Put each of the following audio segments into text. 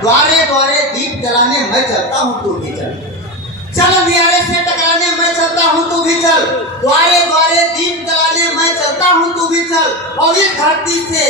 द्वारे द्वारे दीप जलाने मैं चलता हूँ तू भी चल, चल अंधियारे से टकराने मैं चलता हूँ तू भी चल, द्वारे द्वारे दीप जलाने मैं चलता हूँ तू भी चल। और ये धरती से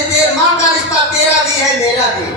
तेरे माँ का रिश्ता तेरा भी है मेरा भी,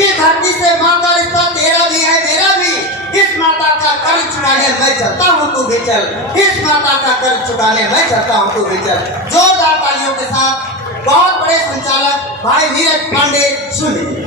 ये धरती से माँ का रिश्ता तेरा भी है मेरा भी। इस माता का कर्ज चुकाने मैं चलता हूँ तू भी चल, इस माता का कर्ज चुकाने मैं चलता हूँ तू भी चल। जोरदार तालियों के साथ बहुत बड़े संचालक भाई नीरज पांडे सुनिए।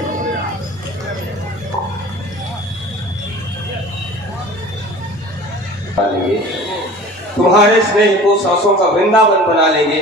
तुम्हारे स्नेह को सांसों का वृंदावन बना लेंगे,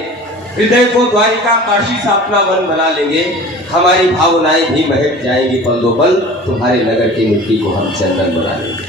हृदय को द्वारिका काशी सा अपना वन बना लेंगे। हमारी भावनाएं भी महक जाएंगी पल दो पल, तुम्हारे नगर की मिट्टी को हम चंदन बना लेंगे।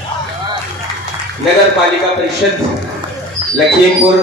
नगर पालिका परिषद लखीमपुर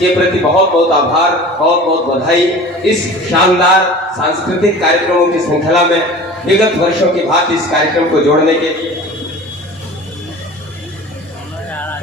के प्रति बहुत बहुत आभार, बहुत बहुत बधाई। इस शानदार सांस्कृतिक कार्यक्रमों की श्रृंखला में विगत वर्षों की भांति इस कार्यक्रम को जोड़ने के लिए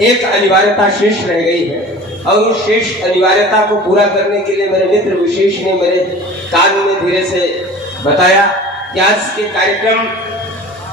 एक अनिवार्यता शेष रह गई है, और उस शेष अनिवार्यता को पूरा करने के लिए मेरे मित्र विशेष ने मेरे कान में धीरे से बताया कि आज के कार्यक्रम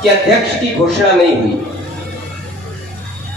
के अध्यक्ष की घोषणा नहीं हुई,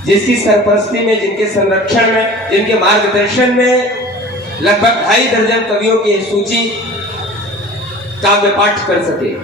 जिसकी सरपरस्ती में, जिनके संरक्षण में, जिनके मार्गदर्शन में लगभग 2.5 दर्जन कवियों की सूची काव्य पाठ कर सके।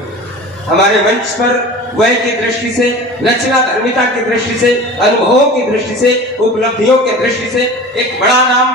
हमारे मंच पर वय की दृष्टि से, रचना धर्मिता की दृष्टि से, अनुभवों की दृष्टि से, उपलब्धियों की दृष्टि से एक बड़ा नाम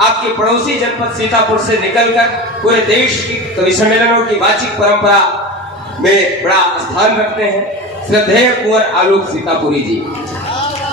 आपके पड़ोसी जनपद सीतापुर से निकलकर पूरे देश की कवि सम्मेलनों की वाचिक परंपरा में बड़ा स्थान रखते हैं श्रद्धेय कुंवर आलोक सीतापुरी जी।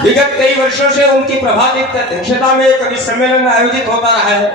विगत कई वर्षों से उनकी प्रभावित अध्यक्षता में कवि सम्मेलन आयोजित होता रहा है।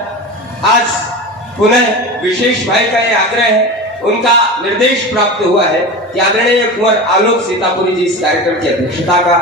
आज पुनः विशेष भाई का यह आग्रह है, उनका निर्देश प्राप्त हुआ है कि आदरणीय कुंवर आलोक सीतापुरी जी इस कार्यक्रम की अध्यक्षता का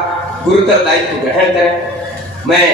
गुरुतर दायित्व ग्रहण करें। मैं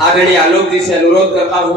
आदरणीय आलोक जी से अनुरोध करता हूँ,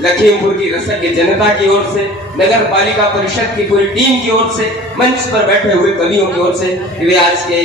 लखीमपुर की रसज्ञ जनता की ओर से, नगर पालिका परिषद की पूरी टीम की ओर से, मंच पर बैठे हुए कवियों की ओर से, वे आज के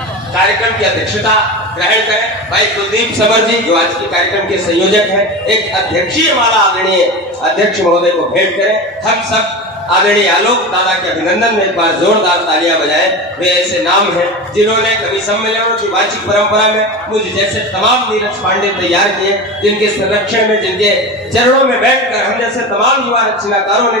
कार्यक्रम की अध्यक्षता ग्रहण करें। भाई कुलदीप समर जी जो आज के कार्यक्रम के संयोजक हैं, एक अध्यक्षीय माला आदरणीय अध्यक्ष महोदय को भेंट करें। हम सब आदरणीय आलोक दादा के अभिनंदन में एक बार जोरदार तालियां बजाएं। वे ऐसे नाम हैं जिन्होंने कवि सम्मेलनों की वाचिक परंपरा में मुझ जैसे तमाम नीरज पांडे तैयार किए, जिनके संरक्षण में, जिनके चरणों में बैठकर हम जैसे तमाम युवा रचनाकारों ने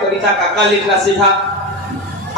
कविता का काल लिखना सीखा।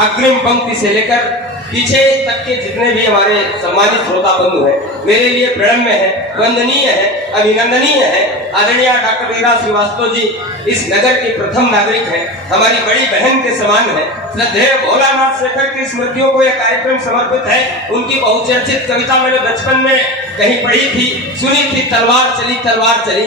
अग्रिम पंक्ति से लेकर पीछे तक के जितने भी हमारे सम्मानित श्रोता बंधु हैं, मेरे लिए प्रणम्य है, वंदनीय है, अभिनंदनीय है। आदरणीय डॉक्टर वीरा श्रीवास्तव जी इस नगर के प्रथम नागरिक हैं, हमारी बड़ी बहन के समान है। श्रद्धेय भोलानाथ शेखर की स्मृतियों को यह कार्यक्रम समर्पित है। उनकी बहुचर्चित कविता मैंने बचपन में कहीं पढ़ी थी, सुनी थी, तलवार चली।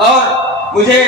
और मुझे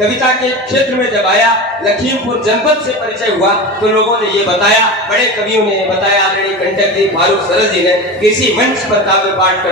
कविता के क्षेत्र में जब आया, लखीमपुर जनपद से परिचय हुआ, तो लोगों ने ये बताया, बड़े कवियों ने बताया, आदरणीय कंटक जी, फारूक सरल जी ने किसी मंच पर काव्य पाठ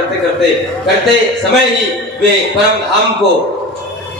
करते समय ही वे परम धाम को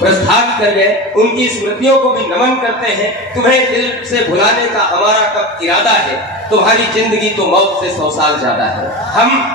प्रस्थान कर गए। उनकी स्मृतियों को भी नमन करते हैं। तुम्हें दिल से भुलाने का हमारा कब इरादा है, तुम्हारी जिंदगी तो मौत से 100 साल ज्यादा है। हम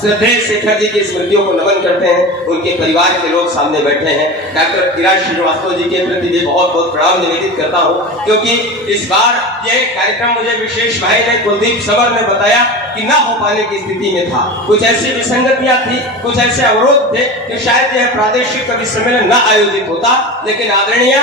श्रद्धेय शेखर जी की स्मृतियों को नमन करते हैं। उनके परिवार के लोग सामने बैठे हैं। डॉक्टर वीरा श्रीवास्तव जी के प्रति भी बहुत बहुत प्रणाम निवेदित करता हूं, क्योंकि इस बार ये कार्यक्रम मुझे विशेष भाई ने, कुलदीप समर ने बताया कि ना हो पाने की स्थिति में था। कुछ ऐसी विसंगतियां थी, कुछ ऐसे अवरोध थे कि शायद यह प्रादेशिक कवि सम्मेलन न आयोजित होता, लेकिन आदरणीय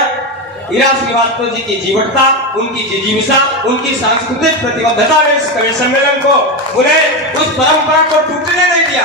वीरा श्रीवास्तव जी की जीवटता, उनकी जिजीविषा, उनकी सांस्कृतिक प्रतिबद्धता ने इस कवि सम्मेलन को, उन्हें उस परंपरा को टूटने नहीं दिया।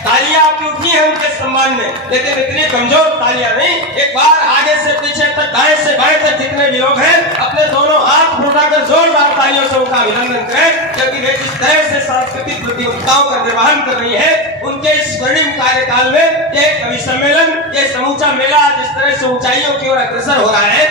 तालियां आपकी उठनी है उनके सम्मान में, लेकिन इतनी कमजोर तालियां नहीं। एक बार आगे से पीछे तक, दाएं से बाएं तक जितने भी लोग हैं, अपने दोनों हाथ उठाकर जोरदार तालियों से उनका अभिनंदन करें, क्योंकि वे जिस तरह से सांस्कृतिक प्रतियोगिताओं का निर्वहन कर रही है, उनके स्वर्णिम कार्यकाल में ये कवि सम्मेलन, ये समूचा मेला जिस तरह से ऊंचाइयों की ओर अग्रसर हो रहा है।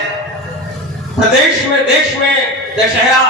प्रदेश में, देश में दशहरा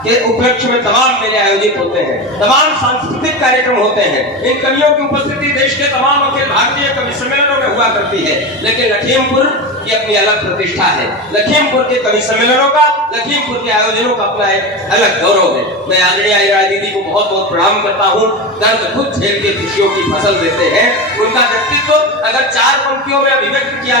के उपलक्ष्य में तमाम मेले आयोजित होते हैं, तमाम सांस्कृतिक कार्यक्रम होते हैं। इन कवियों की उपस्थिति देश के तमाम अखिल भारतीय कवि सम्मेलनों में हुआ करती है, लेकिन लखीमपुर की अपनी अलग प्रतिष्ठा है। लखीमपुर के कवि सम्मेलनों का, लखीमपुर के आयोजनों का अपना एक अलग गौरव है। मैं आदरणीय आयरा दीदी को बहुत बहुत प्रणाम करता हूँ। दर्द खुद झेल के खुशियों की फसल देते हैं। उनका व्यक्तित्व अगर 4 पंक्तियों में अभिव्यक्त किया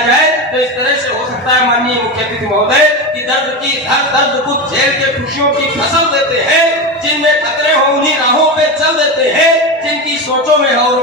जाए तो इस तरह से हो सकता है, माननीय मुख्य अतिथि महोदय, कि दर्द खुद झेल के खुशियों की फसल देते हैं। जिन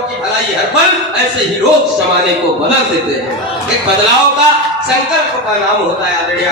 की भलाई हर पल, ऐसे ही लोग जमाने को बदल देते हैं। एक बदलाव का संकल्प का नाम होता है आदरणीय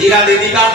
हीरा दीदी का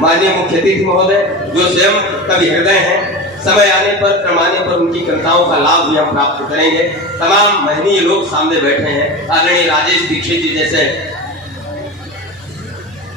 माननीय मुख्य अतिथि महोदय, जो स्वयं कवि हृदय हैं। समय आने पर क्रमाने पर उनकी कविताओं का लाभ भी हम प्राप्त करेंगे। तमाम महनीय लोग सामने बैठे हैं। आदरणीय राजेश दीक्षित जी जैसे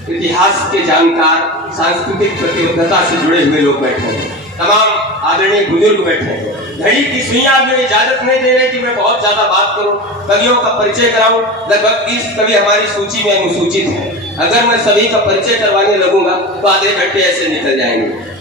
इतिहास के जानकार, सांस्कृतिक प्रतिबद्धता से जुड़े हुए लोग बैठे हैं। तमाम आदरणीय बुजुर्ग बैठे हैं। घड़ी की सुइयां में इजाजत नहीं दे रहे कि मैं बहुत ज्यादा बात करूं, कवियों का परिचय कराऊं। लगभग 30 कवि हमारी सूची में अनुसूचित हैं। अगर मैं सभी का परिचय करवाने लगूंगा तो आधे घंटे ऐसे निकल जाएंगे।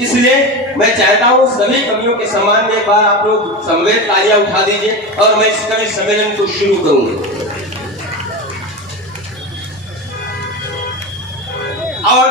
इसलिए मैं चाहता हूं सभी कवियों के सम्मान में एक बार आप लोग समवेत तालियां उठा दीजिए और मैं इस कवि सम्मेलन को शुरू करूंगा। और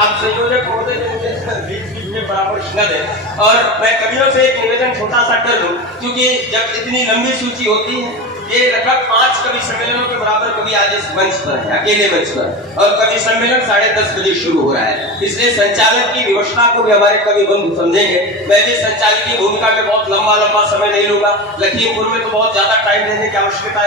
आप संयोजक महोदय ने मुझे बीच में बराबर सुना दे और मैं कवियों से एक निवेदन छोटा सा कर लूं, क्योंकि जब इतनी लंबी सूची होती है, ये लगभग 5 कवि सम्मेलनों के बराबर कवि आज इस मंच पर है, अकेले मंच पर, और कवि सम्मेलन 10:30 बजे शुरू हो रहा है। इसलिए संचालन की व्यवस्था को भी हमारे कवि बंधु समझेंगे। मैं भी संचालकीय भूमिका में बहुत लंबा समय नहीं लूंगा। लखीमपुर में तो बहुत ज्यादा टाइम देने की आवश्यकता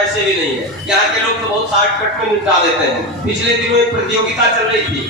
ऐसे भी नहीं है। यहाँ के लोग तो बहुत शॉर्टकट में निपटा देते हैं। पिछले दिनों एक प्रतियोगिता चल रही थी,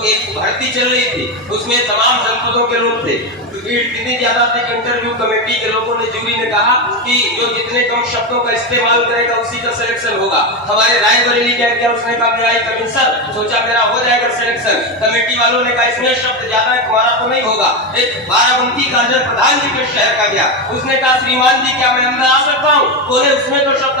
एक भर्ती चल रही थी, उसमें तमाम जनपदों के लोग थे। भीड़ इतनी ज्यादा थी कि इंटरव्यू कमेटी के लोगों ने, जूरी ने कहा कि जो जितने कम शब्दों का इस्तेमाल करेगा उसी का सिलेक्शन होगा। हमारे रायबरेली क्या किया, उसने कहा मेरा ही कवि सर, सोचा मेरा हो जाएगा सिलेक्शन। कमेटी वालों ने कहा इसमें शब्द ज्यादा है, तुम्हारा तो नहीं होगा। एक बाराबंकी का जब प्रधान जी के शहर का गया, उसने कहा श्रीमान जी क्या मैं अंदर आ सकता हूँ? बोले उसमें तो शब्द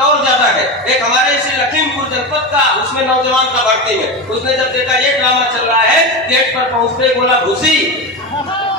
और ज्यादा है। एक हमारे इसी लखीमपुर जनपद का, उसमें नौजवान का भर्ती में, उसने जब देखा ये ड्रामा चल रहा है, गेट पर पहुंचते बोला घुसी,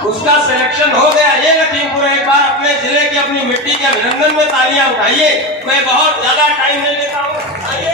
उसका सिलेक्शन हो गया। ये लखीमपुर एक बार अपने जिले की, अपनी मिट्टी के अभिनंदन में तालियां उठाइए। मैं बहुत ज्यादा टाइम नहीं लेता हूँ। आइए,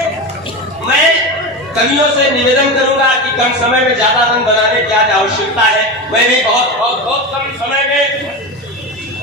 मैं कवियों से निवेदन करूंगा कि कम समय में ज्यादा रंग बनाने की आज आवश्यकता है। मैं भी बहुत कम समय में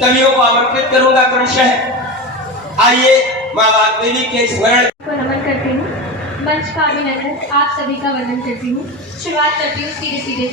कवियों को आमंत्रित करूंगा क्रमशः। आइए माँ वाग्देवी के स्मरण को नमन करती हूँ। मंच का अभिनंदन, आप सभी का वंदन करती हूँ। शुरुआत करती हूँ सीधे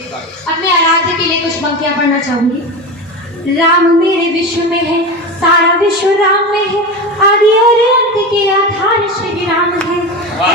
अपने आराध्य के लिए कुछ पंक्तियाँ पढ़ना चाहूंगी। राम मेरे विश्व में है, सारा विश्व राम में है, आदि और अंत के आधार श्री राम है।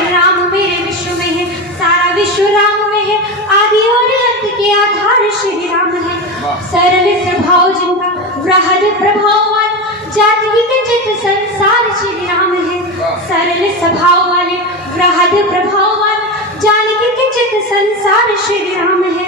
राम मेरे विश्व में है, सारा विश्व राम में है, आदि और अंत के आधार श्री राम है। सरल स्वभाव जिनका वृहद प्रभाववान, जाति के चित संसार श्री राम है। सरल स्वभाव वाले वृहद प्रभाववान, जानकी के चित संसार श्री राम है।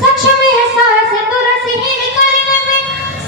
सक्षम है सारा सिंधु रसहीन करने में,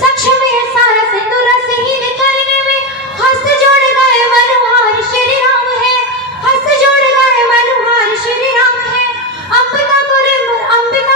सक्षम है सारा सिंधु रसहीन करने में, हस्त जोड़ गए मनोहार श्री राम है। हस्त जोड़ गए मनोहार श्री राम है। अंबिका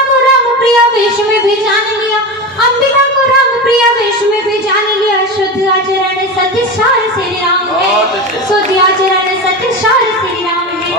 को राम प्रिया वेश में भी जान लिया, अंबिका को राम प्रिया वेश में भी जान लिया। शुद्ध आचरण सत्यसार श्री राम है, शुद्ध आचरण सत्यसार श्री राम है।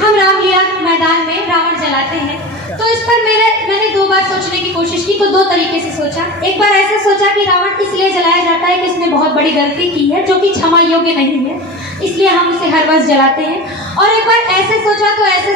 हम रामलीला मैदान में रावण जलाते हैं, तो इस पर मैंने 2 बार सोचने की कोशिश की, तो 2 तरीके से सोचा। एक बार ऐसे सोचा कि रावण इसलिए जलाया जाता है कि इसने बहुत बड़ी गलती की है जो कि क्षमा योग्य नहीं है, इसलिए हम उसे हर वर्ष जलाते हैं। और एक बार ऐसे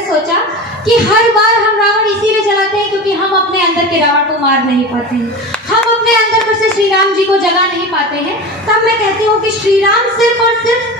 सोचा कि हर बार हम रावण इसीलिए जलाते हैं क्योंकि हम अपने अंदर के रावण को मार नहीं पाते हैं, हम अपने अंदर पर से श्री राम जी को जगा नहीं पाते हैं। तब मैं कहती हूँ कि श्री राम सिर्फ और सिर्फ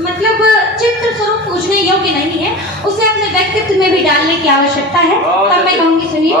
मतलब चित्र स्वरूप पूजने योग्य नहीं है, उसे अपने व्यक्तित्व में भी डालने की आवश्यकता है। तब मैं कहूँगी सुनिए।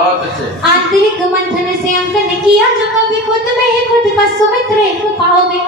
आंतरिक मंथन से अंकन किया जो कभी खुद में ही खुद का सुमित्र एक पाओगे।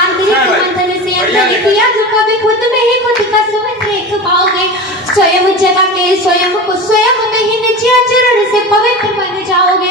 आंतरिक मंथन से अंकन किया जो कभी खुद में ही खुद का सुमित्र एक पाओगे। स्वयं जगा के स्वयं को स्वयं में ही निज आचरण से पवित्र बन जाओगे।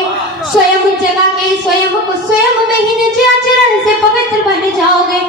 स्वयं जगा के स्वयं को स्वयं में ही निज आचरण से पवित्र बन जाओगे।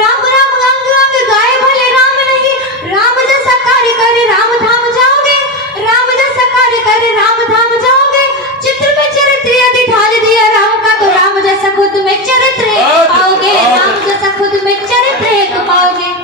राम राम अंग अंग गाए भले राम नहीं, राम जैसा कार्य करे राम धाम जाओगे। राम जैसा कार्य करे राम धाम जाओगे। चित्र में चरित्र यदि ढाल दिया राम का तो राम जैसा खुद में चरित्र पाओगे। राम जैसा खुद में चरित्र पाओगे।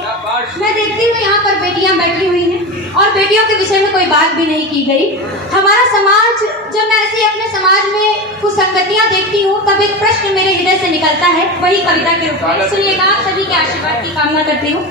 मैं देखती हूँ यहाँ पर बेटियां बैठी हुई हैं और बेटियों के विषय में कोई बात भी नहीं की गई। हमारा समाज, जब मैं ऐसी अपने समाज में कुछ संगतियां देखती हूँ तब एक प्रश्न मेरे हृदय से निकलता है, वही कविता के रूप में। सुनिएगा, आप सभी के आशीर्वाद की कामना करती हूँ।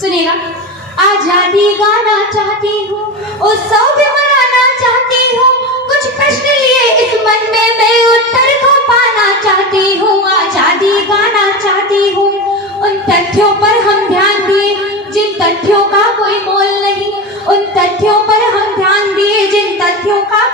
सुनिएगा। आजादी गाना चाहती हूँ, उत्सव भी मनाना चाहती हूँ, कुछ प्रश्न लिए इस मन में मैं उत्तर को पाना चाहती हूँ। आजादी गाना चाहती हूँ,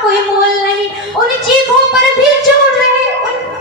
कोई मोल नहीं। उन चीखों पर भी जोर रहे,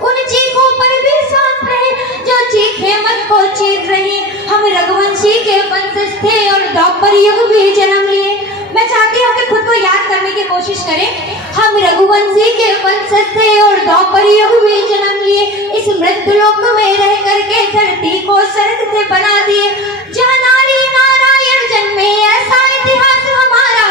उन चीखों पर भी साथ रहे, जो चीखे मन को चीर रही। हम रघुवंशी के वंशज थे और द्वापर युग भी जन्म लिए। मैं चाहती हूँ कि खुद को याद करने की कोशिश करें। हम रघुवंशी के वंशज थे और द्वापर युग भी जन्म लिए। इस मृत्युलोक में रह करके धरती को स्वर्ग से बना दिए। जहाँ नारी नारायण जन्मे ऐसा इतिहास हमारा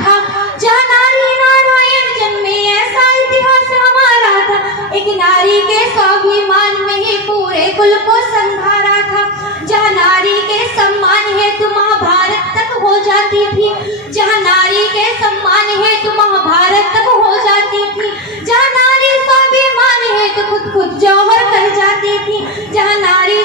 था, जहाँ नारी नारायण जन्मे ऐसा इतिहास हमारा था। एक नारी के स्वाभिमान में ही पूरे कुल को संभारा था। जहाँ नारी के सम्मान हेतु महाभारत तक हो जाती थी, जहाँ नारी के सम्मान हेतु महाभारत तक हो जाती थी, जहाँ नारी स्वाभिमान हेतु खुद जौहर कर जाती थी, जहाँ नारी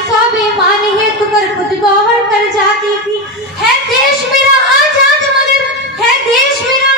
स्वाभिमान हेतु खुद गौहर कर जाती थी। है देश मेरा आजाद मगर है देश मेरा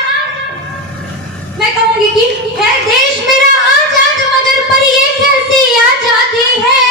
मैं कहूंगी कि है देश मेरा आजाद मगर पर ये कैसी आजादी है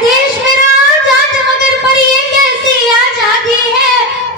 देश मेरा आजाद मगर पर ये कैसी आजादी है।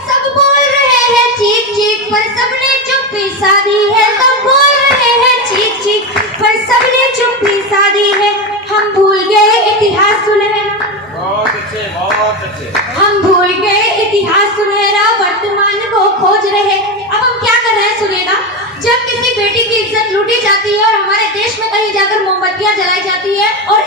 सब बोल रहे हैं चीख चीख पर सबने चुप्पी साधी है, सब बोल रहे हैं चीख चीख पर सबने चुप्पी साधी है। हम भूल गए इतिहास सुनहरा, बहुत अच्छे हम भूल गए इतिहास सुनहरा, वर्तमान को खोज रहे। अब हम क्या कर रहे हैं सुनेगा। जब किसी बेटी की इज्जत लूटी जाती है और हमारे देश में कहीं जाकर मोमबत्तियां जलाई जाती है और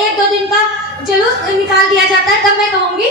1-2 दिन का जुलूस निकाल दिया जाता है, तब मैं कहूंगी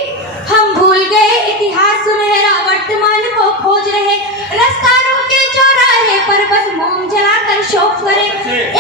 हम भूल गए इतिहास सुनहरा, वर्तमान को खोज रहे। रफ्तारों के चौराहे पर बस मोम जलाकर शोक करें।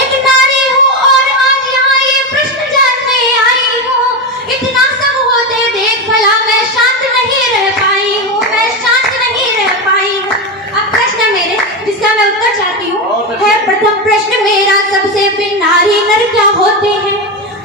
एक नारी हूँ और आज यहाँ ये प्रश्न जानने आई हूँ। इतना सब होते देख भला मैं शांत नहीं रह पाई हूँ, मैं शांत नहीं रह पाई हूँ। अब प्रश्न मेरे जिसका मैं उत्तर चाहती हूँ है प्रथम प्रश्न मेरा सबसे बिन नारी नर क्या होते हैं।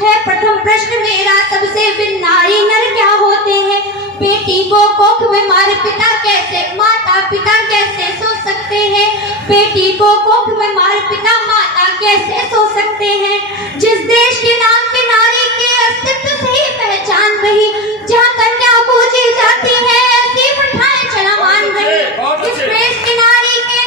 है प्रथम प्रश्न मेरा सबसे बिन नारी नर क्या होते हैं। बेटी को कोख में मारे पिता कैसे माता पिता कैसे सो सकते हैं। बेटी को कोख में मारे पिता माता कैसे सो सकते हैं। जिस देश के नाम की नारी के अस्तित्व से ही पहचान रही, जहाँ कन्या पूजी जाती है ऐसी प्रथाएं चला मान रही। जिस देश की नारी के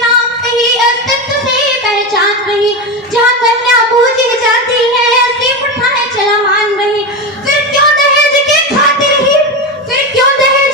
नाम से ही अस्तित्व से ही पहचान रही, जहाँ कन्या पूजी जाती है ऐसी प्रथाएं चला मान रही। फिर क्यों दहेज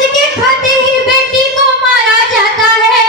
के खातिर ही बेटी को मारा जाता है।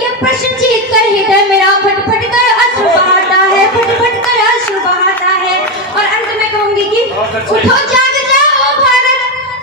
ये प्रश्न जीत कर हृदय मेरा फटफट कर अश्रु बहाता है, फटफट कर अश्रु बहाता है। और अंत में कहूंगी कि उठो जाग जाओ भारत।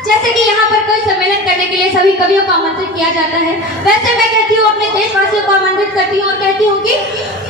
जैसे कि यहाँ पर कोई सम्मेलन करने के लिए सभी कवियों को आमंत्रित किया जाता है, वैसे मैं कहती हूँ अपने देशवासियों को आमंत्रित करती हूँ और कहती हूँ कि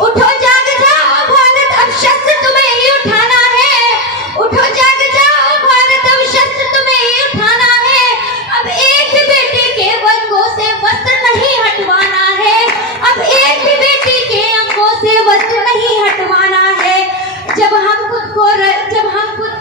उठो जाग जाओ भारत, अब शस्त्र तुम्हें ही उठाना है। उठो जाग जाओ भारत, अब शस्त्र तुम्हें ही उठाना है। अब एक भी बेटी के अंगों से वस्त्र नहीं हटवाना है, अब एक भी बेटी के अंगों से वस्त्र नहीं हटवाना है। जब हम खुद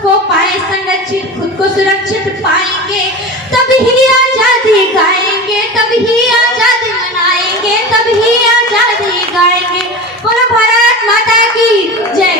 को पाए संरक्षित, खुद को सुरक्षित पाएंगे, तब ही आजादी गाएंगे, तब ही आजादी मनाएंगे, तब ही आजादी गाएंगे। बोलो भारत माता की जय।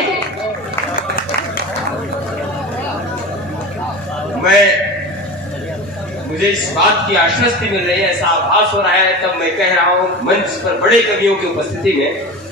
मुझे इस बात की आश्वस्ति मिल रही है, ऐसा आभास हो रहा है, तब मैं कह रहा हूँ मंच पर बड़े कवियों की उपस्थिति में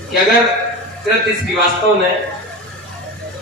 कि अगर कृति श्रीवास्तव ने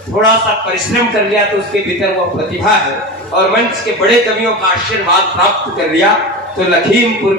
थोड़ा सा परिश्रम कर लिया तो उसके भीतर वो प्रतिभा है और मंच के बड़े कवियों का आशीर्वाद प्राप्त कर लिया तो लखीमपुर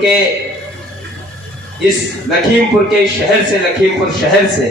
के शहर से, लखीमपुर शहर से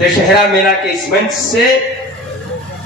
दशहरा मेला के इस मंच से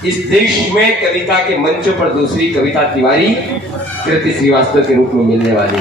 इस देश में कविता के मंचों पर दूसरी कविता तिवारी कृति श्रीवास्तव के रूप में मिलने वाली।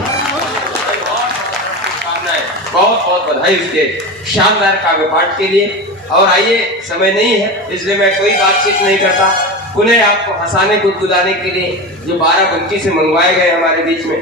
बहुत बहुत बधाई उसके शानदार काव्य पाठ के लिए। और आइए, समय नहीं है इसलिए मैं कोई बातचीत नहीं करता, पुनः आपको हंसाने गुदगुदाने के लिए जो 12 बंकी से मंगवाए गए हमारे बीच में,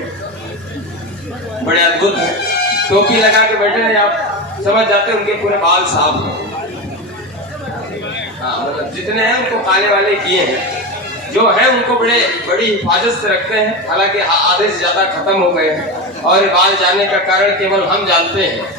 बड़े अद्भुत है। टोपी लगा के बैठे हैं, आप समझ जाते हैं उनके पूरे बाल साफ हैं। हाँ, मतलब जितने हैं उनको काले वाले किए हैं, जो है उनको बड़ी हिफाजत से रखते हैं। हालांकि आधे से ज्यादा खत्म हो गए हैं और बाल जाने का कारण केवल हम जानते हैं।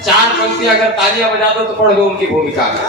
4 पंक्तियां अगर तालियां बजा दो तो पढ़ दो उनकी भूमिका में।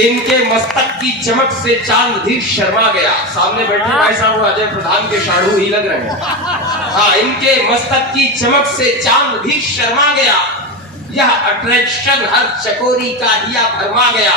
इनके मस्तक की चमक से चांद भी शर्मा गया। सामने बैठे भाई साहब अजय प्रधान के शाढ़ू ही लग रहे हैं। हाँ, इनके मस्तक की चमक से चांद भी शर्मा गया। यह अट्रैक्शन हर चकोरी का हिया भरमा गया,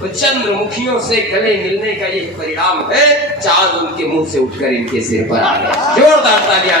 तो चंद्रमुखियों से गले मिलने का ये परिणाम है, चांद उनके मुंह से उठकर इनके सिर पर आ गया। जोरदार तालियां।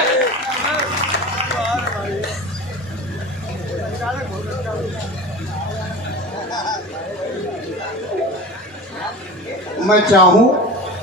मैं चाहूं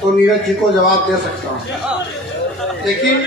तो नीरज जी को जवाब दे सकता हूं, लेकिन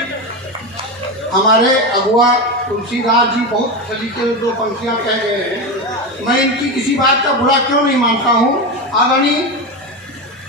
हमारे अगुआ तुलसीदास जी बहुत तरीके से दो पंक्तियां कह गए हैं। मैं इनकी किसी बात का बुरा क्यों नहीं मानता हूं। आदरणीय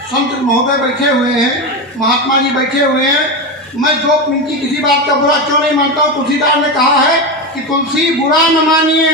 संत महोदय बैठे हुए हैं, महात्मा जी बैठे हुए हैं, मैं दो इनकी किसी बात का बुरा क्यों नहीं मानता हूं। तुलसीदास ने कहा है कि तुलसी बुरा न मानिए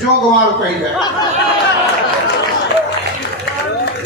जो गंवार कही जाए,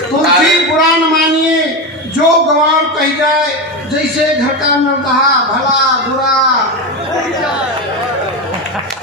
तुलसी बुरा न मानिए जो गंवार कही जाए, जैसे घर का नरदहा भला बुरा,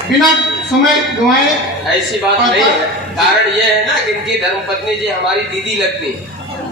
बिना समय गंवाए। ऐसी बात नहीं है, कारण ये है ना कि इनकी धर्मपत्नी जी हमारी दीदी लगती,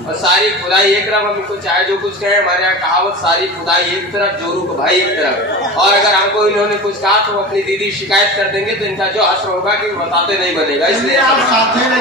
और सारी खुदाई एक तरफ, हम इनको चाहे जो कुछ कहे, हमारे यहाँ कहावत सारी खुदाई एक तरफ, जोरू को भाई एक तरफ। और अगर हमको इन्होंने कुछ कहा तो अपनी दीदी शिकायत कर देंगे, तो इनका जो असर होगा कि बताते नहीं बनेगा, इसलिए आप साथ में जो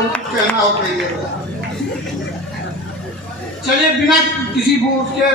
कुछ कहना हो कहिए। चलिए बिना किसी भूल के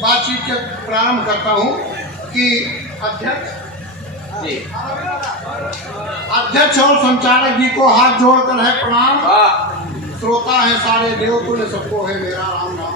बातचीत के प्रारंभ करता हूँ कि अध्यक्ष और संचालक जी को हाथ जोड़कर है प्रणाम। श्रोता है सारे देव तुल्य सबको है मेरा राम राम।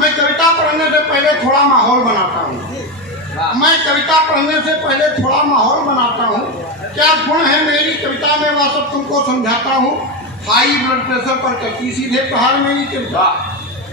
मैं कविता पढ़ने से पहले थोड़ा माहौल बनाता हूँ। मैं कविता पढ़ने से पहले थोड़ा माहौल बनाता हूँ। क्या गुण है मेरी कविता में वह सब तुमको समझाता हूँ। हाई ब्लड प्रेशर पर करती सीधे प्रहार मेरी कविता।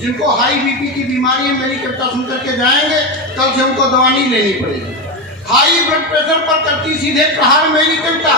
जिनको हाई बीपी की बीमारी है मेरी कविता सुनकर के जाएंगे, कल से उनको दवा नहीं लेनी पड़ेगी। हाई ब्लड प्रेशर पर करती सीधे प्रहार मेरी कविता।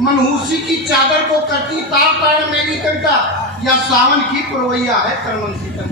मनहूसी की चादर को करती तार तार मेरी कविता। यह सावन की पुरवैया है तनमन शीतल,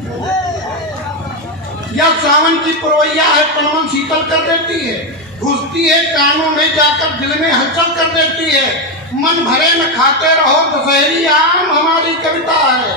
यह सावन की पुरवैया है तनमन शीतल कर देती है। घुसती है कानों में जाकर दिल में हलचल कर देती है। मन भरे न खाते रहो दशहरी आम हमारी कविता है।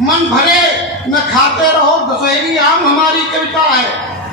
मन भरे न खाते रहो दशहरी आम हमारी कविता है।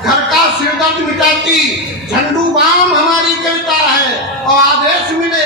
घर का सिरदर्द मिटाती झंडू बाम हमारी कविता है। और आदेश मिले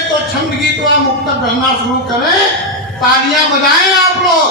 तो छंद गीत व मुक्त रहना शुरू करें। तालियां बजाएं आप लोग,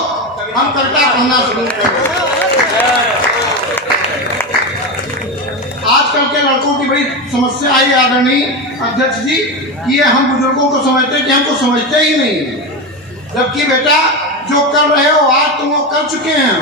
हम कविता पढ़ना शुरू करें। आजकल के लड़कों की बड़ी समस्या है आदरणीय अध्यक्ष जी, ये हम बुजुर्गों को समझते हैं कि हमको समझते ही नहीं, जबकि बेटा जो कर रहे हो आज तुम वो कर चुके हैं।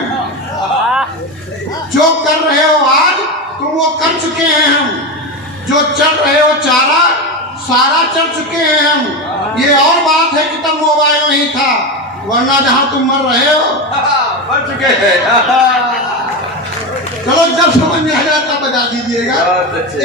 जो कर रहे हो आज तुम वो कर चुके हैं हम। जो चल रहे हो चारा सारा चल चुके हैं हम। ये और बात है कि तब मोबाइल नहीं था, वरना जहाँ तुम मर रहे हो मर चुके हैं। चलो जब समझ में आ जाए तब बजा दीजिएगा।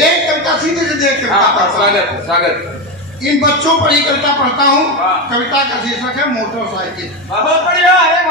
एक कविता सीधे से देख स्वागत। इन बच्चों पर ही कविता पढ़ता हूँ। कविता का शीर्षक है मोटरसाइकिल। बहुत बढ़िया है,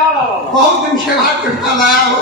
बहुत दिन के बाद कविता लाया हो।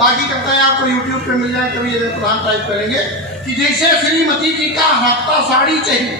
बाकी कविताएं आपको यूट्यूब पे मिल जाए, कभी प्रधान टाइप करेंगे कि जैसे श्रीमती जी का हर हफ्ता साड़ी चाहिए,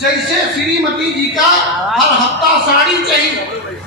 जैसे श्रीमती जी का हर हफ्ता साड़ी चाहिए,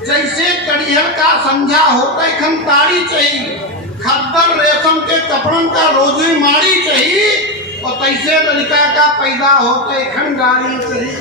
जैसे कड़िहर का संझा होते खन ताड़ी चाहिए, खद्दर रेशम के कपड़ों का रोजी माड़ी चाहिए, और तैसे लड़का का पैदा होते खन गाड़ी चाहिए।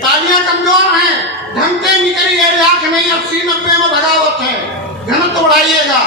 तालियां कमजोर हैं, ढंगते निकली है लाख नहीं 80-90 में भगावत है। घन तोड़ाइएगा,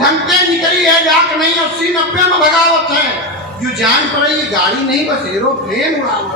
ढंगते निकली है लाख नहीं 80-90 में भगावत है। जो जान पड़े ये गाड़ी नहीं बस एरोप्लेन उड़ा लो।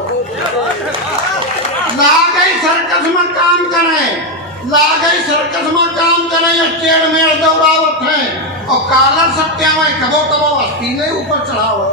लागई सर्कस में काम करें, लागई सर्कस में काम करें, टेढ़ में दौड़ावत है। और कालर सत्या में कबो कबो अस्थि ने ऊपर चढ़ावत।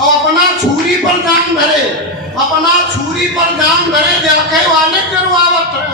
और अपना छुरी पर जान धरे, अपना छुरी पर जान धरे देखे वाले करवावत है।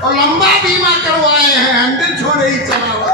और लंबा बीमा करवाए हैं, हैंडल छोड़े ही चलावत।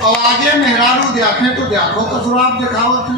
और आगे मेहरारू देखें तो देखो कसुराब दिखावत है।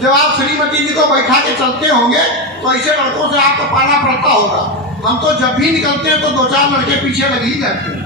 जब आप श्रीमती जी को बैठा के चलते होंगे तो ऐसे लड़कों से आपको पाना पड़ता होगा। हम तो जब भी निकलते हैं तो 2-4 लड़के पीछे लग ही जाते हैं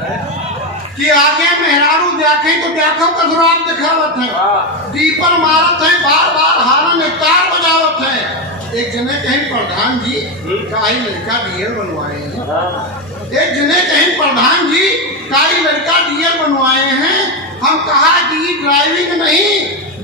कि आगे मेहरारू देखें तो देखो कसुराब दिखावत है। दीपर मारत है, बार बार हारन तार बजावत है। एक जने कहीं प्रधान जी काई लड़का डीएल बनवाए हैं। एक जने कहीं प्रधान जी काई लड़का डीएल बनवाए हैं। हम कहा कि ड्राइविंग नहीं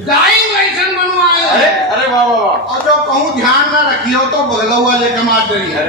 ड्राइविंग लाइसेंस बनवा अरे वाह वाह वाह। और जो कहूँ ध्यान ना रखियो तो बगलऊ वाले कमाटरी है,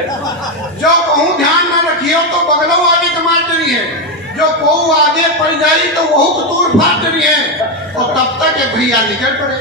जो कहूँ ध्यान ना रखियो तो बगलऊ वाले कमाटरी है, जो कहूँ आगे पड़ जाई तो वह दूर फाटरी है। और तब तक एक भैया निकल पड़े,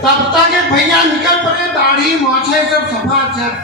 तब तक एक भैया निकल पड़े, दाढ़ी माथे सब सफा चट।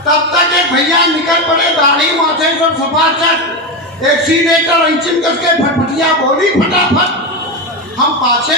तब तक एक भैया निकल पड़े, दाढ़ी माथे सब सफा चट। एक्सीलेटर इंचिन कस के फटफटिया बोली फटाफट। हम पाछे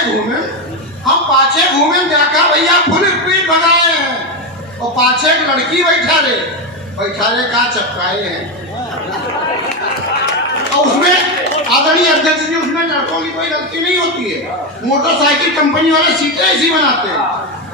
घूमे जाकर भैया फुल स्पीड भगाए हैं। और पाछे एक लड़की बैठा रे का चपकाए हैं। और उसमें आदरणीय अध्यक्ष जी, उसमें लड़कों की कोई गलती नहीं होती है। मोटरसाइकिल कंपनी वाले सीटें ऐसी बनाते हैं,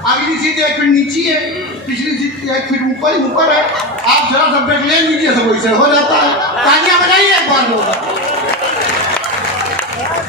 अगली सीट 1 फीट नीची है, पिछली सीट 1 फीट ऊपर है। आप जरा सा ब्रेक ले लीजिए, सब वैसे हो जाता है। तालियां बजाइए एक बार लोग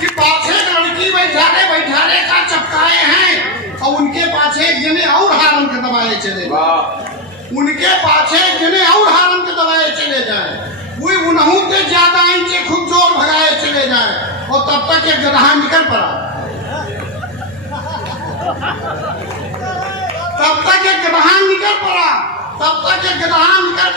कि पाछे लड़की बैठाने का चपकाए हैं। और उनके पाछे एक जने और हारन के दबाए चले, उनके पाछे एक जने और हारन के दबाए चले जाए। वही उन्हों के ज्यादा इंचे खूब जोर भगाए चले जाए। और तब तक एक गदहा निकल पड़ा,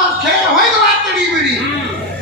बस खेल हो गया टेढ़ी बेड़ी।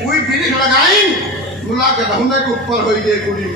वही बिरिख लगाई मुला के धुने के ऊपर हो गई कुड़ी।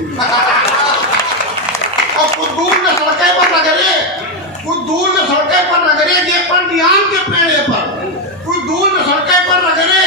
और कुछ दूर में सड़के पर नगरे, कुछ दूर में सड़के पर नगरे ये पंडियान के पेड़े पर, कुछ दूर में सड़के पर नगरे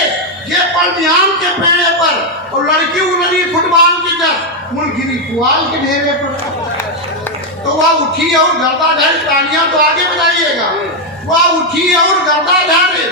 ये पंडियान के पेड़े पर। और लड़की उलरी फुटबॉल की जस मुलगिरी पुआल के ढेरे पर। तो वह उठी और गर्दा झाड़ी, तालियां तो आगे बजाइएगा। वह उठी और गर्दा झाड़े,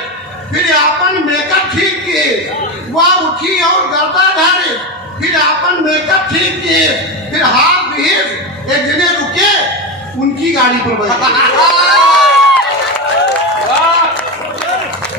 फिर आपन मेकअप ठीक किए। वह उठी और गर्दा झाड़े, फिर आपन मेकअप ठीक किए। फिर हाथ भीड़ एक जने रुके, उनकी गाड़ी पर बैठे।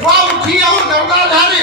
वह उठी और गर्दा झाड़े,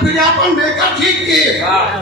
फिर आपन मेकअप ठीक किए।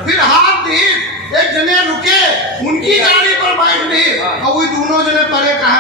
फिर हाथ भीड़ एक जने रुके, उनकी गाड़ी पर बैठ गए। और वही दोनों जने परे कह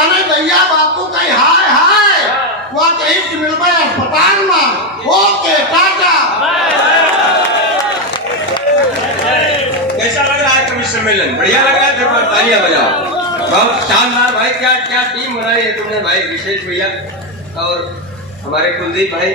रहे, दैया बापू कही हाय हाय। वह कहीं मिल पाए अस्पताल में। ओके टाटा। कैसा लग रहा है कवि सम्मेलन? बढ़िया लग रहा है, जब तालियां बजाओ। बहुत शानदार भाई, क्या टीम बनाई है तुमने भाई, विशेष भैया और हमारे कुलदीप भाई,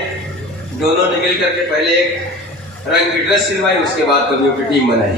दोनों निकल करके पहले एक रंग की ड्रेस सिलवाई, उसके बाद कवियों की टीम बनाई।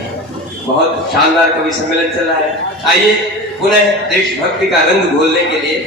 बहुत शानदार कवि सम्मेलन चल रहा है। आइए पुनः देशभक्ति का रंग घोलने के लिए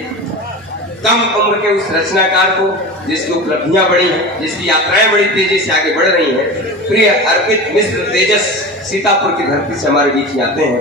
कम उम्र के उस रचनाकार को, जिसकी उपलब्धियां बड़ी हैं, जिसकी यात्राएं बड़ी तेजी से आगे बढ़ रही हैं, प्रिय अर्पित मिश्र तेजस सीतापुर की धरती से हमारे बीच में आते हैं।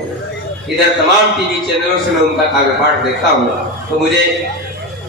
इधर तमाम टीवी चैनलों से मैं उनका काव्य पाठ देखता हूँ तो मुझे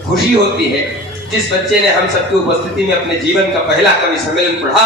खुशी होती है। जिस बच्चे ने हम सबकी उपस्थिति में अपने जीवन का पहला कवि सम्मेलन पढ़ा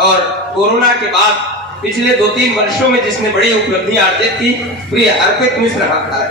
और कोरोना के बाद पिछले 2-3 वर्षों में जिसने बड़ी उपलब्धियां अर्जित की, प्रिय अर्पित मिश्र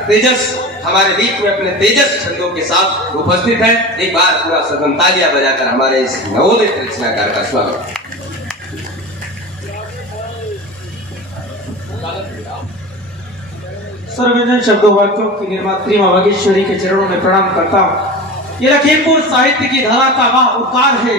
तेजस हमारे बीच में अपने तेजस छंदों के साथ उपस्थित है। एक बार पूरा सदन तालियां बजाकर हमारे इस नवोदित रचनाकार का स्वागत। सर्वजन शब्दों वाक्यों की निर्मात्री मां बागेश्वरी के चरणों में प्रणाम करता हूँ। ये लखीमपुर साहित्य की धारा का वह उपकार है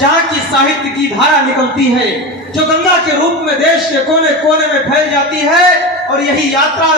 जहाँ की साहित्य की धारा निकलती है, जो गंगा के रूप में देश के कोने कोने में फैल जाती है। और यही यात्रा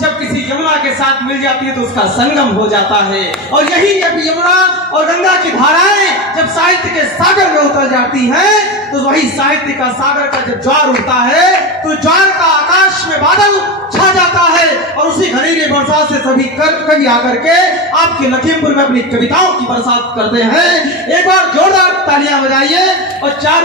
जब किसी यमुना के साथ मिल जाती है तो उसका संगम हो जाता है। और यही जब यमुना और गंगा की धाराएं जब साहित्य के सागर में उतर जाती है तो वही साहित्य का सागर का जब ज्वार उठता है तो ज्वार का आकाश में बादल छा जाता है। और उसी घनेरी बरसात से सभी कवि आकर के आपके लखीमपुर में अपनी कविताओं की बरसात करते हैं। एक बार जोरदार तालियां बजाइए और 4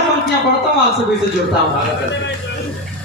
पंक्तियां पढ़ता हूँ, आप सभी से जुड़ता हूँ।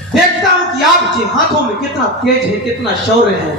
देखता हूँ कि आपके हाथों में कितना तेज है, कितना शौर्य है।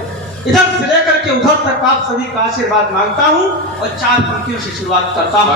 इधर से लेकर के उधर तक आप सभी का आशीर्वाद मांगता हूँ और 4 पंक्तियों से शुरुआत करता हूँ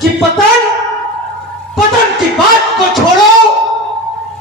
कि पतन की बात को छोड़ो,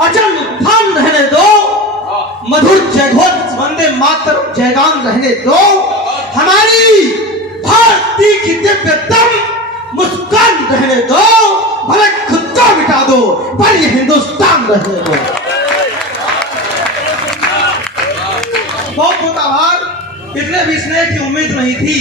अचल उत्थान रहने दो, मधुर जयघोष वंदे मातरम जयगान रहने दो, हमारी भारती की दिव्यतम मुस्कान रहने दो, भले खुद को मिटा दो पर ये हिंदुस्तान रहने दो। बहुत बहुत आभार। इतने भी स्नेह की उम्मीद नहीं थी।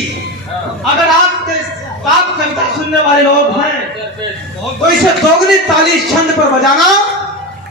अगर आप कविता सुनने वाले लोग हैं तो इसे दोगुनी ताली छंद पर बजाना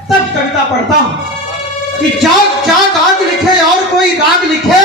तब कविता पढ़ता हूं कि जाग जाग आग लिखे और कोई राग लिखे,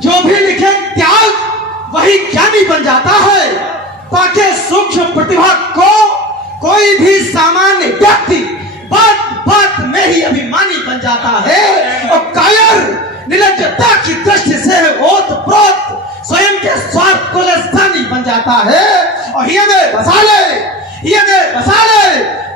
जो भी लिखे त्याग वही ज्ञानी बन जाता है। पाके सूक्ष्म प्रतिभा को कोई भी सामान्य व्यक्ति बात बात में ही अभिमानी बन जाता है, और कायर निर्लज्जता की दृष्टि से ओतप्रोत स्वयं के स्वार्थ को स्थानी बन जाता है। और ये बसा ले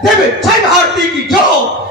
देवी जय भारती की जो,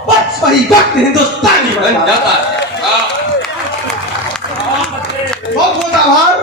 बस वही व्यक्ति हिंदुस्तानी बन जाता है। बहुत बहुत आभार।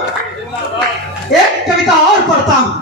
एक कविता और पढ़ता हूं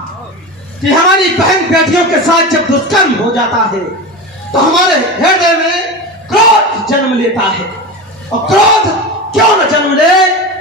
कि हमारी बहन बेटियों के साथ जब दुष्कर्म हो जाता है तो हमारे हृदय में क्रोध जन्म लेता है। और क्रोध क्यों न जन्म ले,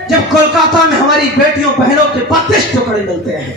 जब कोलकाता में हमारी बेटियों बहनों के 32 टुकड़े मिलते हैं,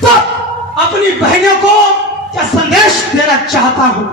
तो अपनी बहनों को क्या संदेश देना चाहता हूं।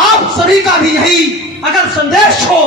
आप सभी का भी यही अगर संदेश हो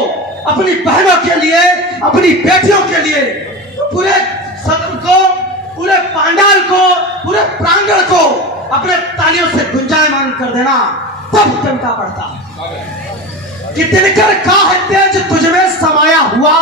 अपनी बहनों के लिए, अपनी बेटियों के लिए, तो पूरे सदन को, पूरे पांडाल को, पूरे प्रांगण को अपने तालियों से गुंजायमान कर देना। तब कविता पढ़ता कि दिनकर का है तेज तुझमें समाया हुआ,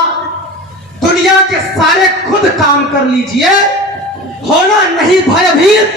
दुनिया के सारे खुद काम कर लीजिए, होना नहीं भयभीत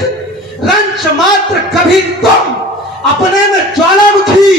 रंच मात्र कभी तुम, अपने में ज्वालामुखी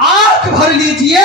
आग भर लीजिए,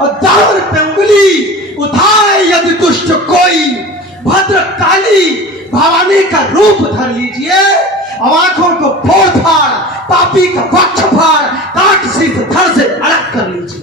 और दामन पे उंगली उठाए यदि दुष्ट कोई, भद्र काली भवानी का रूप धर लीजिए, आंखों को फोड़ फाड़ पापी का वक्ष फाड़ काट शीत धड़ से अलग कर लीजिए।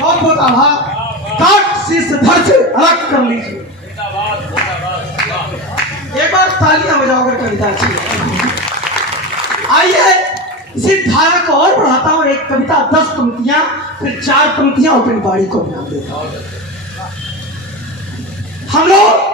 बहुत बहुत आभार। काट शीत धड़ से अलग कर लीजिए। एक बार तालियां बजाओगे कविता अच्छी। आइए इसी धारा को और बढ़ाता हूं। एक कविता 10 पंक्तियां, फिर 4 पंक्तियां ओपन बाड़ी को नाम देता हूं। हम लोग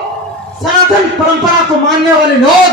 सनातन परंपरा को मानने वाले लोग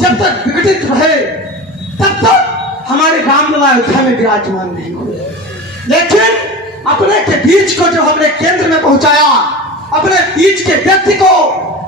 जब तक विघटित रहे तब तक हमारे रामलला अयोध्या में विराजमान नहीं हुए, लेकिन अपने के बीच को जब हमने केंद्र में पहुंचाया, अपने बीच के व्यक्ति को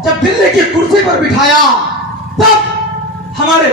जब दिल्ली की कुर्सी पर बिठाया, तब हमारे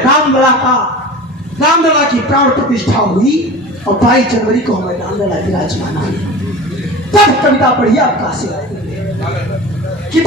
रामलला की प्राण प्रतिष्ठा हुई और 22 जनवरी को हमारे रामलला विराजमान हुए। तब कविता पढ़िए आप काशी कि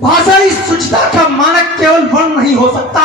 भाषाई शुचिता का मानक केवल वर्ण नहीं हो सकता,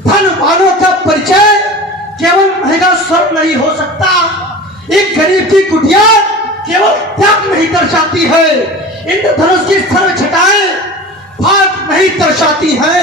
धन वालों का परिचय केवल महंगा स्वर नहीं हो सकता, एक गरीब की कुटिया केवल त्याग नहीं दर्शाती है, इंद्रधनुष की सर्व छटाएं भाग नहीं दर्शाती है,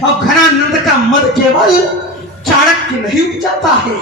और घनानंद का मद केवल चाणक्य नहीं उपजाता है,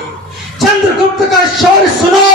चंद्रगुप्त का शौर्य सुनो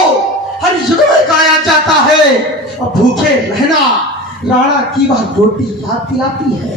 हर युग में गाया जाता है, और भूखे रहना राणा की वह रोटी याद दिलाती है।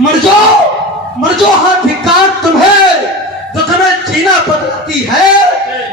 मर जाओ हाँ धिक्कार तुम्हें, जो तुम्हें जीना बदलाती है,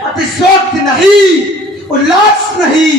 अतिशयोक्ति नहीं, उल्लास नहीं,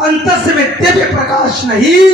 अंतस में दिव्य प्रकाश नहीं,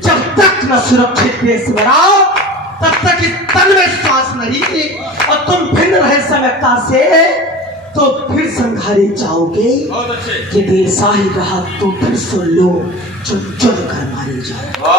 जब तक न सुरक्षित देश मेरा तब तक इस तन में श्वास नहीं, और तुम भिन्न रहे समयता से तो फिर संघारे जाओगे, ये देर साही रहा तो फिर सुन लो चुन चुन कर मारे जाओ।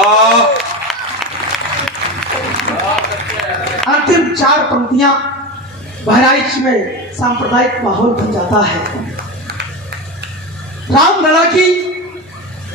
अंतिम 4 पंक्तियां बहराइच में सांप्रदायिक माहौल बन जाता है। रामलला की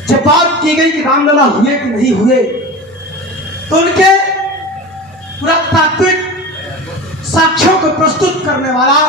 जब बात की गई कि रामलला हुए कि नहीं हुए, तो उनके पुरातात्विक साक्ष्यों को प्रस्तुत करने वाला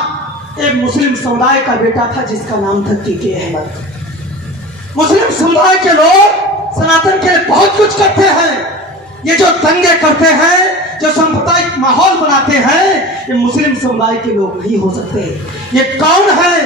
एक मुस्लिम समुदाय का बेटा था जिसका नाम था के अहमद। मुस्लिम समुदाय के लोग सनातन के लिए बहुत कुछ करते हैं। ये जो दंगे करते हैं, जो सांप्रदायिक माहौल बनाते हैं, ये मुस्लिम समुदाय के लोग नहीं हो सकते। ये कौन है?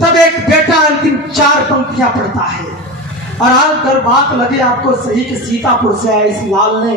तब एक बेटा अंतिम 4 पंक्तियां पढ़ता है, और अगर बात लगे आपको सही कि सीतापुर से आए इस लाल ने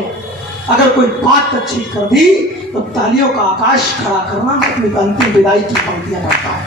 अगर कोई बात अच्छी कर दी तो तालियों का आकाश खड़ा करना। मैं अपनी अंतिम विदाई की पंक्तियां पढ़ता हूं,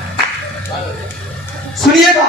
सुनिएगा।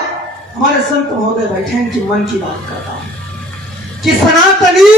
हमारे संत महोदय बैठे हैं कि मन की बात करता हूं कि सनातनी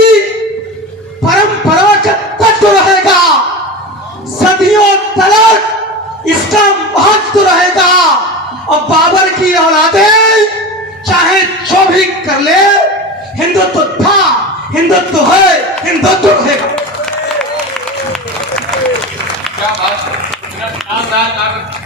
परंपरा का तत्व रहेगा, सदियों तक इसका महत्व रहेगा, और बाबर की औलादें चाहे जो भी कर ले, हिंदुत्व था, हिंदुत्व है, हिंदुत्व रहेगा। क्या बात है।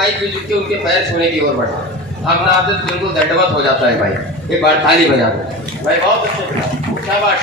माइक पे झुक के उनके पैर छूने की ओर बढ़ा। हम ना आते तो बिल्कुल दंडवत हो जाता है भाई। एक बार ताली बजा दो भाई, बहुत अच्छे, शाबाश।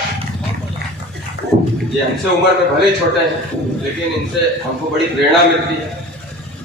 ये हमसे उम्र में भले छोटे हैं लेकिन इनसे हमको बड़ी प्रेरणा मिलती है,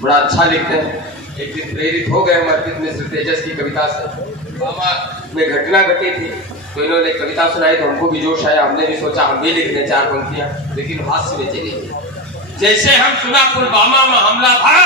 बड़ा अच्छा लिखते हैं। एक दिन प्रेरित हो गए हमारे मित्र तेजस की कविता से। मामा में घटना घटी थी तो इन्होंने कविता सुनाई तो हमको भी जोश आया, हमने भी सोचा हम भी लिख दें 4 पंक्तियां, लेकिन हास्य में चली गई। जैसे हम सुना पुलवामा में हमला था,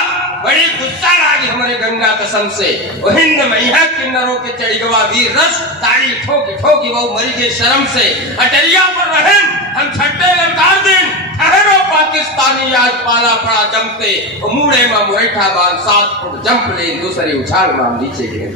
बड़ी गुस्सा लागी हमारे गंगा कसम से। वो हिंद मैया किन्नरों के चढ़ी गवा वीर रस, ताड़ी ठोकी ठोकी वो मरी के शर्म से। अटरिया पर रहन हम छट्टे ललकार दिन, ठहरो पाकिस्तानी आज पाला पड़ा जमते। मुड़े में मुरैठा बांध 7 फुट जंप ले, दूसरी उछाल माम नीचे गिरे।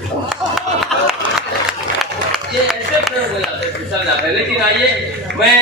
ये ऐसे प्रयोग हो जाते हैं, फिसल जाते हैं। लेकिन आइए मैं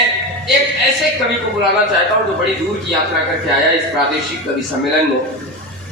एक ऐसे कवि को बुलाना चाहता हूँ जो बड़ी दूर की यात्रा करके आया इस प्रादेशिक कवि सम्मेलन में।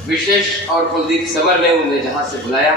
विशेष और कुलदीप समर ने उन्हें जहां से बुलाया,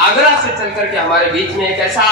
आगरा से चल करके हमारे बीच में एक ऐसा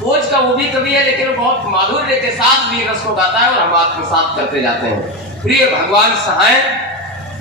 खोज का वो भी कवि है लेकिन बहुत माधुर्य के साथ भी रस को गाता है और हम आत्मसात करते जाते हैं। प्रिय भगवान सहाय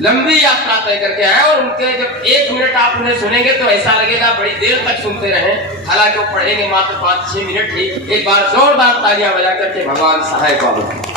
लंबी यात्रा तय करके आए और उनके जब 1 मिनट आप उन्हें सुनेंगे तो ऐसा लगेगा बड़ी देर तक सुनते रहें, हालांकि वो पढ़ेंगे मात्र 5-6 मिनट ही। एक बार जोरदार तालियां बजा करके भगवान सहाय को बुलाएं।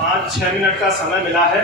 आज 6 मिनट का समय मिला है।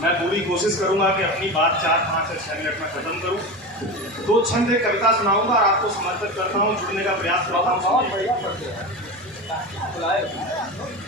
मैं पूरी कोशिश करूंगा कि अपनी बात 4-5 से 6 मिनट में खत्म करूं। 2 छंद एक कविता सुनाऊंगा और आपको समर्पित करता हूं, जुड़ने का प्रयास करता हूं।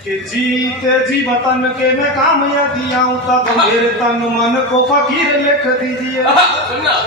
कि जीते जी वतन के मैं काम यदि आऊं तब मेरे तन मन को फकीर लिख दीजिए।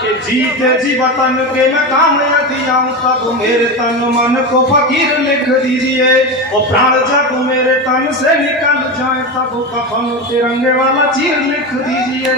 कि जीते जी वतन के मैं काम यदि आऊं तब मेरे तन मन को फकीर लिख दीजिए। और प्राण जब मेरे तन से निकल जाए तब कफन तिरंगे वाला चीर लिख दीजिए।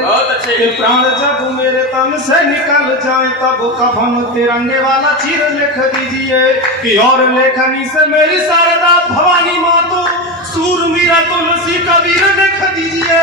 कि प्राण जब मेरे तन से निकल जाए तब कफन तिरंगे वाला चीर लिख दीजिए। कि और लेखनी से मेरी शारदा भवानी मातो सूरमीरा तुलसी कबीर लिख दीजिए।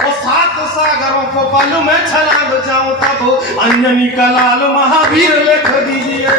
और 7 सागरों को पल में छलांग जाऊं तब अंजनी का लाल महावीर लिख दीजिए।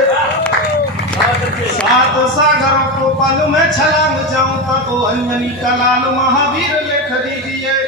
7 सागरों को पल में छलांग जाऊं तब अंजनी का लाल महावीर लिख दीजिए।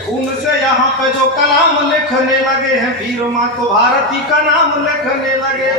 खून से यहाँ पे जो कलाम लिखने लगे हैं वीर माँ तो भारती का नाम लिखने लगे।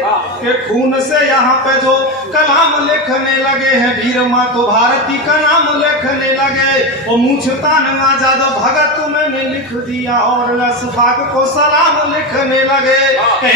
कि खून से यहाँ पे जो कलाम लिखने लगे हैं वीर माँ तो भारती का नाम लिखने लगे। वो मुझतान आजाद भगत मैंने लिख दिया और अशफाक को सलाम लिखने लगे।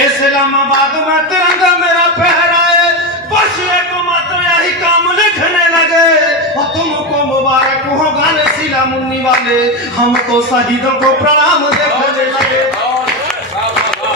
इस्लामाबाद में तिरंगा मेरा फहराए, बस एक मात्र यही काम लिखने लगे। और तुमको मुबारक हो गाने शीला मुन्नी वाले, हम तो शहीदों को प्रणाम लिखने लगे।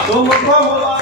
तुमको मुबारक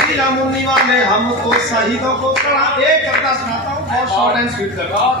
शीला मुन्नी वाले, हम तो शहीदों को प्रणाम। एक कविता सुनाता हूँ बहुत शॉर्ट एंड स्वीट करता हूँ।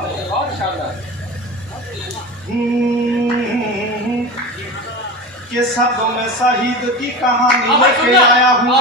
के शब्दों में शहीद की कहानी लेके आया हूँ,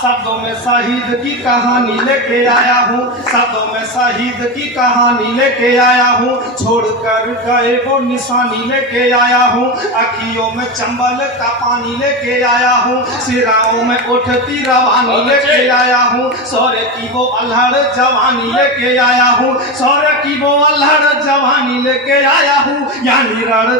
शब्दों में शहीद की कहानी लेके आया हूँ, शब्दों में शहीद की कहानी लेके आया हूँ। छोड़ कर गए वो निशानी लेके आया हूँ, अखियों में चंबल का पानी लेके आया हूँ, सिराओं में उठती रवानी लेके आया हूँ। सौर्य की वो अल्हड़ जवानी लेके आया हूँ, सौर्य की वो अल्हड़ जवानी लेके आया हूँ। यानी रण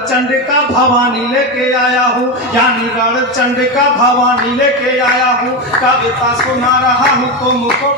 चंडिका भवानी लेके आया हूँ, यानी रण चंडिका भवानी लेके आया हूँ। कविता सुना रहा हूँ तुमको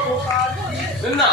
सुनना,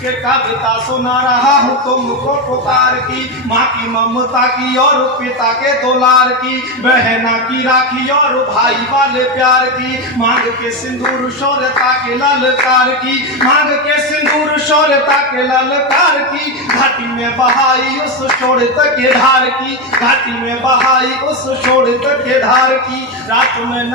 के कविता सुना रहा हूँ तुमको पुकार की, माँ की ममता की और पिता के दुलार की, बहना की राखी और भाई वाले प्यार की। मांग के सिंदूर शौर्यता के ललकार की, मांग के सिंदूर शौर्यता के ललकार की। घाटी में बहाई उस शोड़ित के धार की, घाटी में बहाई उस शोड़ित के धार की। रात में न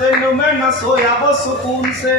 दिन में न सोया वो सुकून से।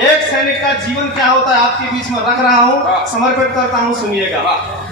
एक सैनिक का जीवन क्या होता है आपके बीच में रख रहा हूँ, समर्पित करता हूँ, सुनिएगा।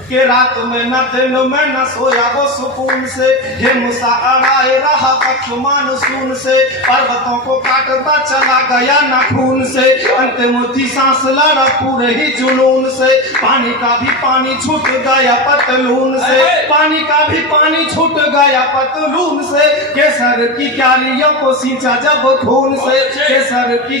के रात में न दिन में न सोया वो सुकून से, हे मूसा अड़ाए रहा पक्ष मानसून से, पर्वतों को काटता चला गया नाखून से, अंतिम थी सांस लड़ा पूरे ही जुनून से, पानी का भी पानी छूट गया पतलून से, पानी का भी पानी छूट गया पतलून से, केसर की क्यारियों को सींचा जब खून से, केसर की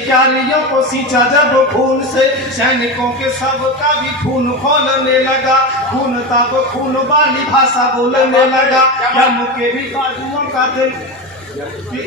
क्यारियों को सींचा जब खून से, सैनिकों के सब का भी खून खोलने लगा, खून तब खून वाली भाषा बोलने लगा, यम के भी बाजुओं का दिल,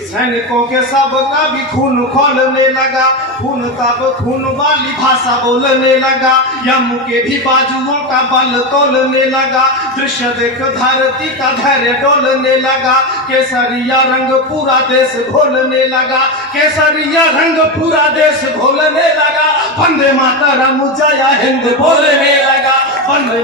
सैनिकों के सब का भी खून खोलने लगा, खून तब खून वाली भाषा बोलने लगा, यम के भी बाजुओं का बल तोलने लगा, दृश्य देख धरती का धैर्य डोलने लगा, केसरिया रंग पूरा देश घोलने लगा, केसरिया रंग पूरा देश घोलने लगा, वंदे मातरम जय हिंद बोलने लगा, वंदे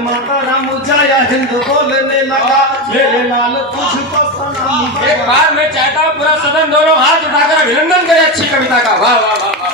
मातरम जय हिंद बोलने लगा, मेरे लाल तुझको सलाम। एक बार मैं चाहता हूँ पूरा सदन दोनों हाथ उठाकर अभिनंदन करे अच्छी कविता का। वाह वाह वाह वाह,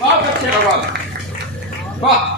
बहुत अच्छे भगवान, वाह।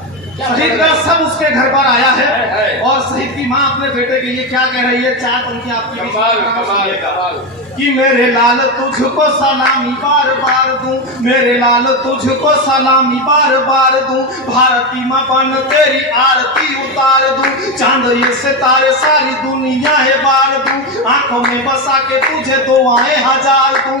शहीद का सब उसके घर पर आया है और शहीद की माँ अपने बेटे के लिए क्या कह रही है, चार पंक्ति आपकी कमाल कमाल कमाल। कि मेरे लाल तुझको सलामी बार बार दूं, मेरे लाल तुझको सलामी बार बार दूं, भारती माँ बन तेरी आरती उतार दूं, चांद ये सितारे सारी दुनिया है बार दूं, आंखों में बसा के तुझे दुआएं हजार दूं,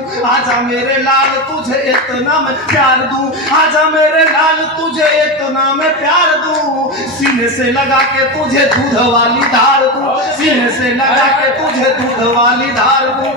आजा मेरे लाल तुझे इतना मैं प्यार दूं, आजा मेरे लाल तुझे इतना मैं प्यार दूं, सीने से लगा के तुझे दूध वाली धार दूं, सीने से लगा के तुझे दूध वाली धार दूं,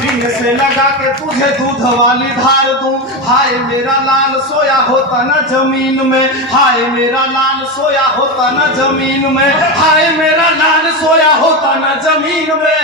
सीने से लगा के तुझे दूध वाली धार दूं, हाय मेरा लाल सोया होता ना जमीन में, हाय मेरा लाल सोया होता ना जमीन में, हाय मेरा लाल सोया होता ना जमीन में,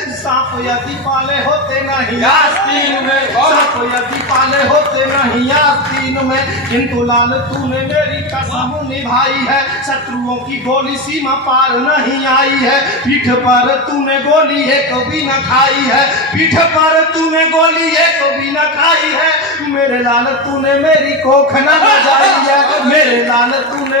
सांप यदि पाले होते नहीं आस्तीन में, सांप यदि पाले होते नहीं आस्तीन में, किंतु लाल तूने मेरी कसम निभाई है, शत्रुओं की गोली सीमा पार नहीं आई है, पीठ पर तूने गोली एक भी न खाई है, पीठ पर तूने गोली एक भी न खाई है, मेरे लाल तूने मेरी कोख न लजाई है, मेरे लाल तूने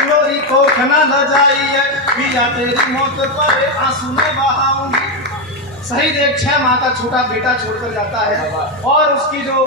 मेरी कोख न लजाई है, पिया तेरी मौत पर आंसू न बहाऊंगी। शहीद एक 6 माह का छोटा बेटा छोड़कर जाता है और उसकी जो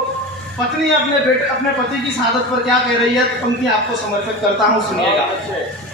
पत्नी अपने पति की शहादत पर क्या कह रही है, पंक्ति आपको समर्पित करता हूँ, सुनिएगा।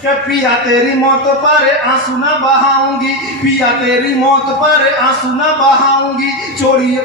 कि पिया तेरी मौत पर आंसू न बहाऊंगी, पिया तेरी मौत पर आंसू न बहाऊंगी, चोरी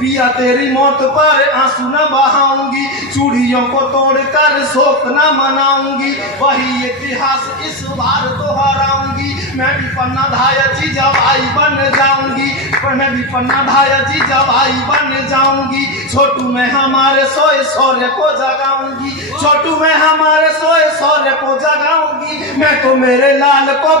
पिया तेरी मौत पर आंसू न बहाऊंगी, चूड़ियों को तोड़कर शोक न मनाऊंगी, वही इतिहास इस बार दोहराऊंगी, मैं भी पन्ना धाया जी जब आई बन जाऊंगी, मैं भी पन्ना धाया जी जब आई बन जाऊंगी, छोटू मैं हमारे सोए शौर्य को जगाऊंगी, छोटू मैं हमारे सोए शौर्य को जगाऊंगी, मैं तो मेरे लाल को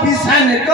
भी सैनिक,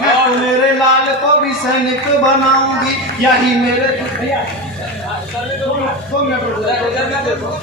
मैं तो मेरे लाल को भी सैनिक बनाऊंगी, यही मेरे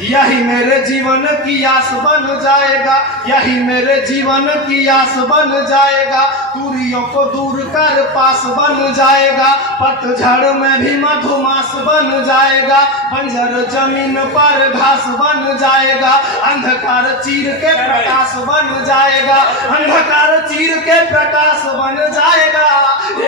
यही मेरे जीवन की आस बन जाएगा, यही मेरे जीवन की आस बन जाएगा, दूरियों को दूर कर पास बन जाएगा, पतझड़ में भी मधुमास बन जाएगा, बंजर जमीन पर घास बन जाएगा, अंधकार चीर के प्रकाश बन जाएगा, अंधकार चीर के प्रकाश बन जाएगा,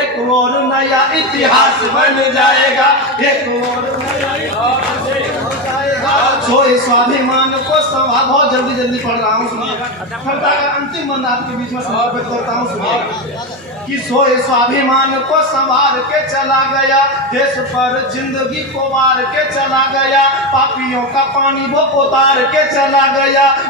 एक और नया इतिहास बन जाएगा, एक और नया इतिहास बन जाएगा, सोए स्वाभिमान को सवा, बहुत जल्दी जल्दी पढ़ रहा हूँ, सुनिएगा, कविता का अंतिम बंद आपके बीच में समर्पित करता हूँ, सुनिएगा। कि सोए स्वाभिमान को संवार के चला गया, देश पर जिंदगी को वार के चला गया, पापियों का पानी वो उतार के चला गया,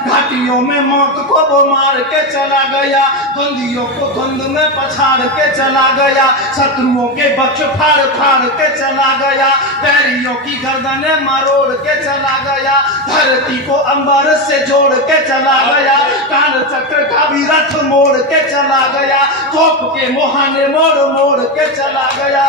घाटियों में मौत को वो मार के चला गया, द्वंदियों को द्वंद में पछाड़ के चला गया, शत्रुओं के बक्ष फाड़ फाड़ के चला गया, पैरियों की गर्दनें मरोड़ के चला गया, धरती को अंबर से जोड़ के चला गया, काल चक्र का भी रथ मोड़ के चला गया, तोप के मोहाने मोड़ मोड़ के चला गया,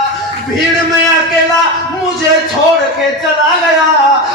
भीड़ में अकेला मुझे छोड़ के चला गया,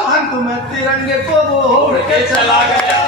अंत में तिरंगे को वो ओढ़ के चला गया।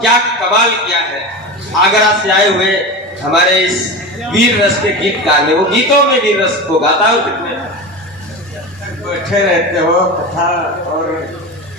क्या कमाल किया है। आगरा से आए हुए हमारे इस वीर रस के गीतकार ने, वो गीतों में वीर रस को गाता है और कितने बैठे रहते हो कथा और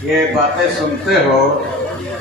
ये बातें सुनते हो,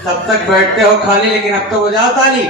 तब तक बैठते हो खाली, लेकिन अब तो बजाओ ताली।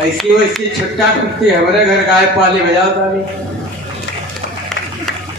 ऐसी वैसी छुट्टा छुट्टी हमारे घर गाय पाली, बजाओ ताली।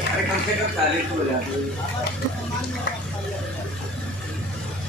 अरे कम से कम ताली तो बजा दो।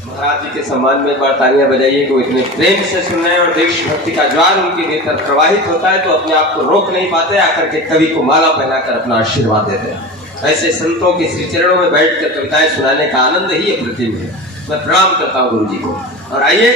महाराज जी के सम्मान में एक बार तालियां बजाइए कि वो इतने प्रेम से सुन रहे हैं और देशभक्ति का ज्वार उनके भीतर प्रवाहित होता है तो अपने आप को रोक नहीं पाते, आकर के कवि को माला पहनाकर अपना आशीर्वाद देते हैं। ऐसे संतों के श्री चरणों में बैठकर कविताएं सुनाने का आनंद ही अप्रतिम है। मैं प्रणाम करता हूँ गुरु जी को। और आइए,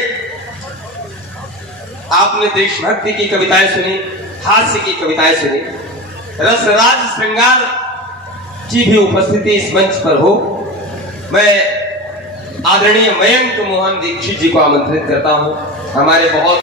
आपने देशभक्ति की कविताएं सुनी, हास्य की कविताएं सुनी, रसराज श्रृंगार की भी उपस्थिति इस मंच पर हो। मैं आदरणीय मयंक मोहन दीक्षित जी को आमंत्रित करता हूं। हमारे बहुत